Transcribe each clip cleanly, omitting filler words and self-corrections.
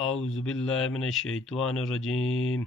औज़ुबिल्लाहिमिनश्शैतानिर्रजीम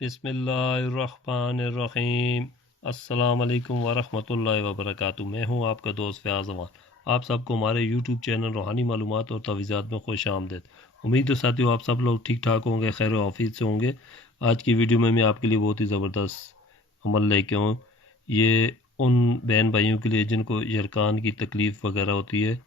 बिस्मिल्लाहिर्रहमानिर्रहीम अस्सलाम वालेकुम वरहमतुल्लाहि वबरकातुहू। मैं हूं आपका दोस्त फ़याज़ अमान। आप सबको हमारे यूट्यूब चैनल रूहानी मालूमात और तवीज़ात में खुश आमदीद। उम्मीद है साथियों आप सब लोग ठीक ठाक होंगे, खैर ऑफिस से होंगे। आज की वीडियो में मैं आपके लिए बहुत ही ज़बरदस्त अमल लेके हूँ। ये उन बहन भाइयों के लिए जिनको यरकान की तकलीफ़ वगैरह होती है,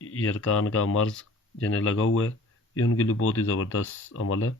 यरकान का मर्ज़ जिन्हें लगा हुआ है, ये उनके लिए बहुत ही ज़बरदस्त अमल है।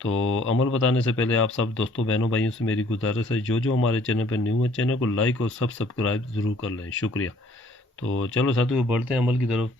तो अमल बताने से पहले आप सब दोस्तों बहनों भाइयों से मेरी गुजारिश है, जो जो हमारे चैनल पर न्यू है चैनल को लाइक और सब्सक्राइब ज़रूर कर लें, शुक्रिया। तो चलो साथियों बढ़ते हैं अमल की तरफ।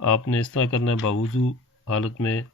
आपने इस तरह करना है, बावजू हालत में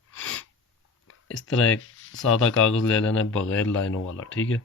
इस तरह एक सादा कागज़ ले लेना है बग़ैर लाइनों वाला, ठीक है।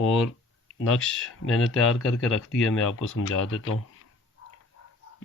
और नक्श मैंने तैयार करके रख दिया, मैं आपको समझा देता हूँ।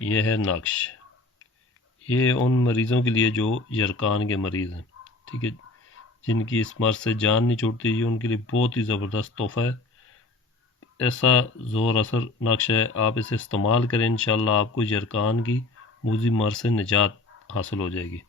ये है नक्श, ये उन मरीज़ों के लिए जो यरकान के मरीज़ हैं, ठीक है, जिनकी इस मर्ज़ से जान नहीं छूटती। ये उनके लिए बहुत ही ज़बरदस्त तोहफ़ा है। ऐसा ज़ोर असर नक्श है, आप इसे इस्तेमाल करें, इंशाअल्लाह आपको यरकान की मूज़ी मर्ज़ से निजात हासिल हो जाएगी।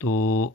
तो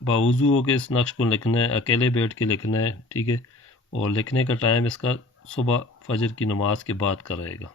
बावजू हो के इस नक्श को लिखना है, अकेले बैठ के लिखना है, ठीक है। और लिखने का टाइम इसका सुबह फजर की नमाज के बाद का रहेगा।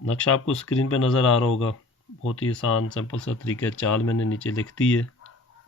नक्शा आपको स्क्रीन पे नज़र आ रहा होगा, बहुत ही आसान सिंपल सा तरीका है। चाल मैंने नीचे लिख दी है,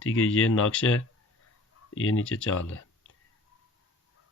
ठीक है। ये नक्श है, ये नीचे चाल है।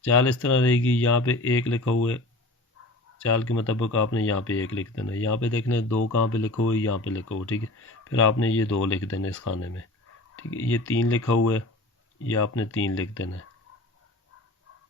चाल इस तरह रहेगी, यहाँ पे एक लिखा हुआ है, चाल के मुताबिक आपने यहाँ पे एक लिख देना है। यहाँ पे देखना है दो कहाँ पे लिखा हुआ है, यहाँ पे लिखा हुआ है, ठीक है। फिर आपने ये दो लिख देना है इस खाने में, ठीक है। ये तीन लिखा हुआ है, ये आपने तीन लिख देना है।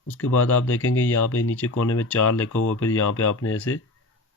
उसके बाद आप देखेंगे यहाँ पे नीचे कोने में चार लिखा हुआ है, फिर यहाँ पे आपने ऐसे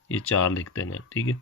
ये चार लिख देना है, ठीक है।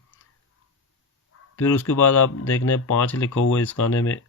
फिर उसके बाद आप देखना है पाँच लिखा हुआ है इस खाने में,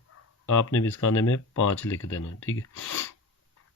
आपने भी इस खाने में पाँच लिख देना है, ठीक है।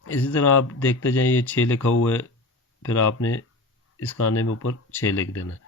इसी तरह आप देखते जाएं, ये छः लिखा हुआ है, फिर आपने इस खाने में ऊपर छः लिख देना है।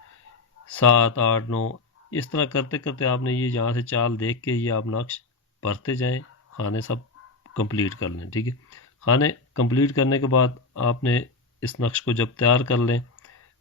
सात आठ नौ, इस तरह करते करते आपने ये यहाँ से चाल देख के ये आप नक्श भरते जाएं, खाने सब कंप्लीट कर लें, ठीक है। खाने कंप्लीट करने के बाद आपने इस नक्श को जब तैयार कर लें,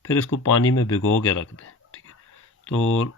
फिर इसको पानी में भिगो के रख दें, ठीक है। तो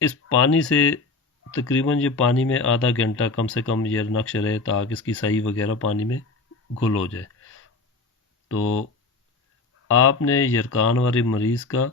इस पानी से तकरीबन ये पानी में आधा घंटा कम से कम ये नक्श रहे, ताकि इसकी सही वगैरह पानी में घुल हो जाए। तो आपने यरकान वाले मरीज़ का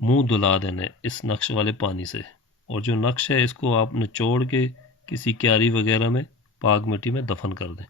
मुंह धुला देना है इस नक्श वाले पानी से, और जो नक्श है इसको आप निचोड़ के किसी क्यारी वगैरह में पाक मिट्टी में दफन कर दें।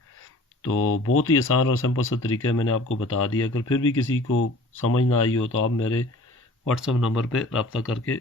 तो बहुत ही आसान और सिंपल सा तरीका है, मैंने आपको बता दिया। अगर फिर भी किसी को समझ ना आई हो तो आप मेरे व्हाट्सएप नंबर पे रब्ता करके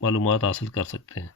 मालूमात हासिल कर सकते हैं।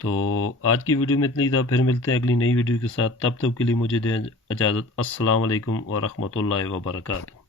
तो आज की वीडियो में इतनी था, फिर मिलते हैं अगली नई वीडियो के साथ। तब तक के लिए मुझे दें इजाज़त। अस्सलाम वालेकुम व रहमतुल्लाहि व बरकातुहू।